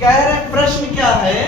कह रहे प्रश्न क्या है,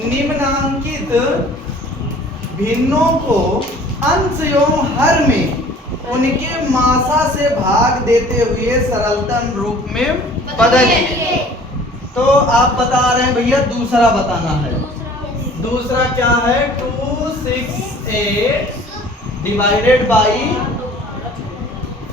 निम्नांकित भिन्नों को अंश एवं हर में उनके मासा से भाग देते हुए सरलतम रूप में बदलिए। तो आप बता रहे हैं भैया दूसरा बताना है। दूसरा क्या है, 268 डिवाइडेड बाई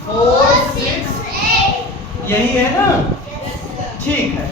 468, यही है ना। ठीक है,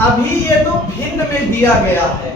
अभी ये तो भिन्न में दिया गया है,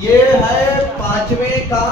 ये है पांचवें का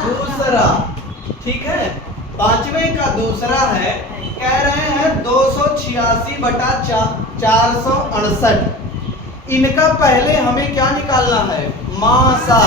दूसरा। ठीक है, पांचवें का दूसरा है, कह रहे हैं 286 बटा 468। इनका पहले हमें क्या निकालना है, मासा।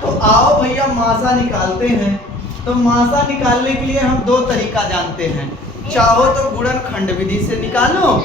तो आओ भैया मासा निकालते हैं। तो मासा निकालने के लिए हम दो तरीका जानते हैं, चाहो तो गुणनखंड विधि से निकालो,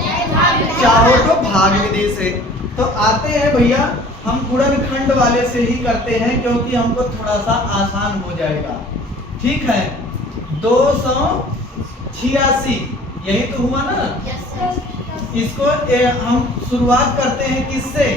चाहो तो भाग विधि से। तो आते हैं भैया हम गुणनखंड वाले से ही करते हैं, क्योंकि हमको थोड़ा सा आसान हो जाएगा। ठीक है, 286 यही तो हुआ ना। इसको हम शुरुआत करते हैं किससे,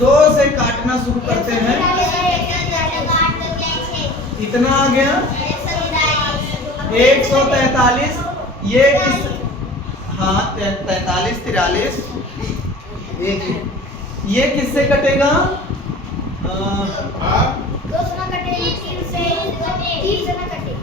2 से काटना शुरू करते हैं। इतना आ गया 143। ये किस, हाँ 43 43, ये किससे कटेगा, 2 से ना कटेगा, 3 से ना कटेगा।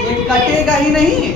ये कटेगा ही नहीं,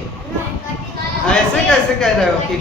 ऐसे कैसे कह रहे हो कि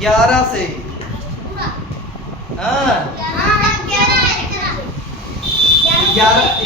11 से, हाँ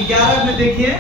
11 में देखिए,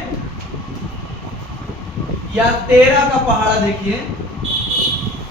या 13 का पहाड़ा देखिए,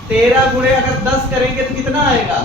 13 गुणे अगर 10 करेंगे तो कितना आएगा,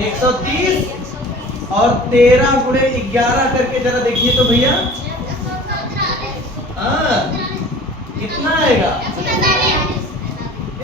130। और 13 गुणे 11 करके जरा देखिए तो भैया, हाँ कितना आएगा,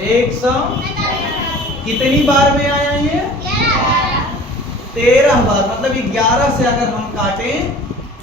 100। कितनी बार में आया ये, 13 बार। मतलब 11 से अगर हम काटें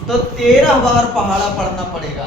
तो 13 बार पहाड़ा पढ़ना पड़ेगा।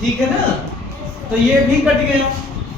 ठीक है ना, तो ये भी कट गया।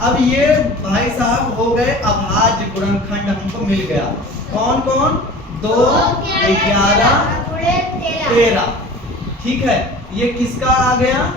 अब ये भाई साहब हो गए अभाज्य गुणनखंड, हमको मिल गया। कौन कौन, 2 11 13। ठीक है, ये किसका आ गया,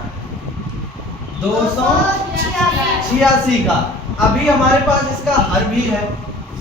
286 का। अभी हमारे पास इसका हर भी है,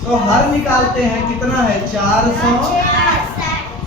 तो हर निकालते हैं। कितना है,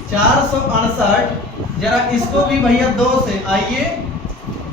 468। जरा इसको भी भैया 2 से, आइए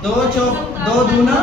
2 दूना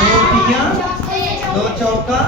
2 तिया 2 चौका,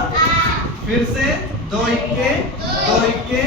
फिर से 2 इक्के 2 इक्के।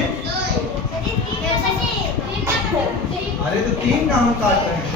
अरे तो 3 का हम काट रहे हैं,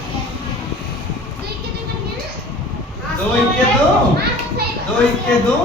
2 इक्के 2 2 इक्के 2।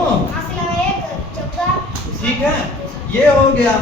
ठीक है, ये हो गया।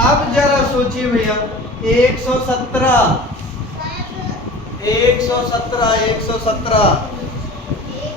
अब जरा सोचिए भैया, 117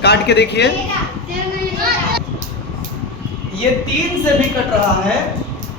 काट के देखिए, ये 3 से भी कट रहा है।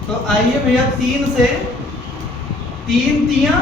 तो आइए भैया 3 से, 3 तिया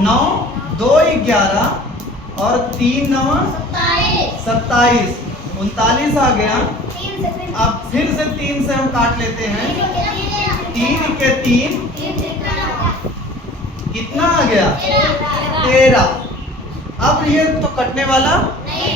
9, 2 11 और 3 9 27, 39 आ गया। अब फिर से 3 से हम काट लेते हैं, 3 के 3, कितना आ गया, 13। अब ये तो कटने वाला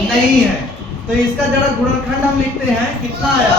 नहीं है, तो इसका जरा गुणनखंड हम लिखते हैं। कितना आया,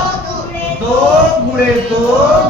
2 गुणे 2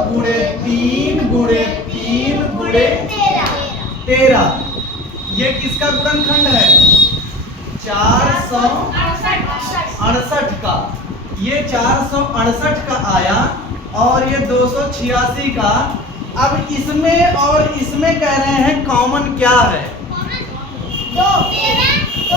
गुणे 3 गुणे 3 गुणे 13। ये किसका गुणनखंड है, 468 का। ये 468 का आया, और ये 286 का। अब इसमें और इसमें कह रहे हैं कॉमन क्या है, 2।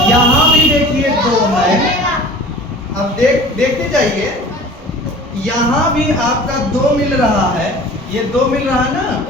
यहाँ भी देखिए 2 है। अब देखते जाइए, यहाँ भी आपका 2 मिल रहा है, ये 2 मिल रहा है ना।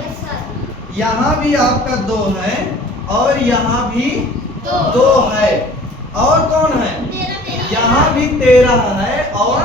यहाँ भी आपका 2 है, और यहाँ भी 2 है, और कौन है, यहाँ भी 13 है, और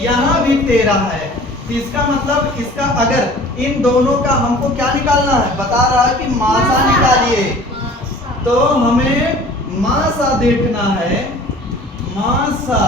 यहाँ भी 13 है। तो इसका मतलब, इसका अगर इन दोनों का हमको क्या निकालना है, बता रहा है कि मासा निकालिए। तो हमें मासा देखना है। मासा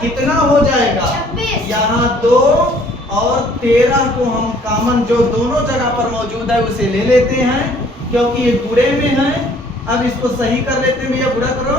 कितना हो जाएगा? 26। यहाँ 2 और 13 को हम कॉमन जो दोनों जगह पर मौजूद है उसे ले लेते हैं, क्योंकि ये गुणे में है। अब इसको सही कर लेते हैं भैया, गुणा करो।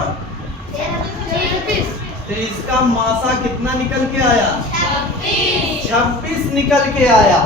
26। तो इसका मासा कितना निकल के आया? 26 निकल के आया।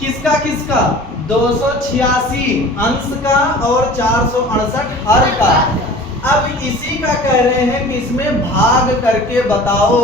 किसका किसका? 286 अंश का और 468 हर का। अब इसी का कह रहे हैं कि इसमें भाग करके बताओ।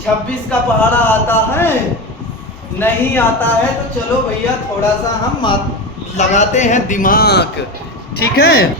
26 का पहाड़ा आता है? नहीं आता है। तो चलो भैया थोड़ा सा हम लगाते हैं दिमाग, ठीक है।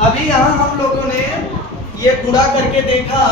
अभी यहाँ हम लोगों ने ये गुणा करके देखा।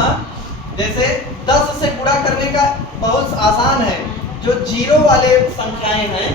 जैसे 10 से गुणा करने का बहुत आसान है। जो जीरो वाले संख्याएं हैं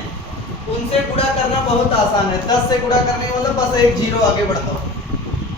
उनसे गुणा करना बहुत आसान है। 10 से गुणा करने का मतलब बस एक जीरो आगे बढ़ाओ।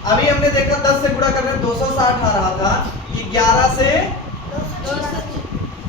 अभी हमने देखा 10 से गुणा करने 260 आ रहा था, ये 11 से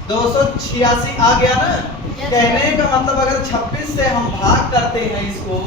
286 आ गया ना। कहने का मतलब अगर 26 से हम भाग करते हैं इसको,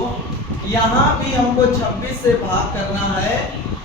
यहाँ भी हमको 26 से भाग करना है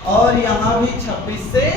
और यहाँ भी 26 से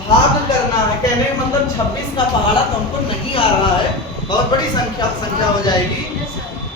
भाग करना है। कहने का मतलब 26 का पहाड़ा तो हमको नहीं आ रहा है, बहुत बड़ी संख्या हो जाएगी।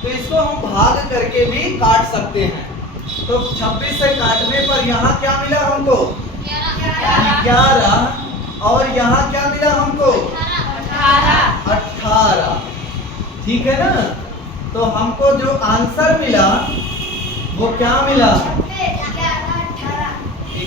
तो इसको हम भाग करके भी काट सकते हैं। तो 26 से काटने पर यहाँ क्या मिला हमको? 11 और यहाँ क्या मिला हमको? 18। ठीक है ना। तो हमको जो आंसर मिला वो क्या मिला?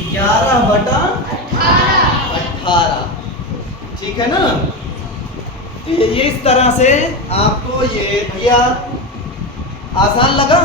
11/18। ठीक है ना। ये इस तरह से आपको ये भैया आसान लगा।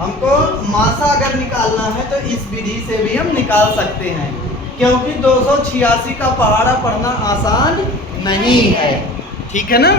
हमको मासा अगर निकालना है तो इस विधि से भी हम निकाल सकते हैं, क्योंकि 286 का पहाड़ा पढ़ना आसान नहीं है। ठीक है ना,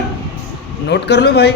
नोट कर लो भाई।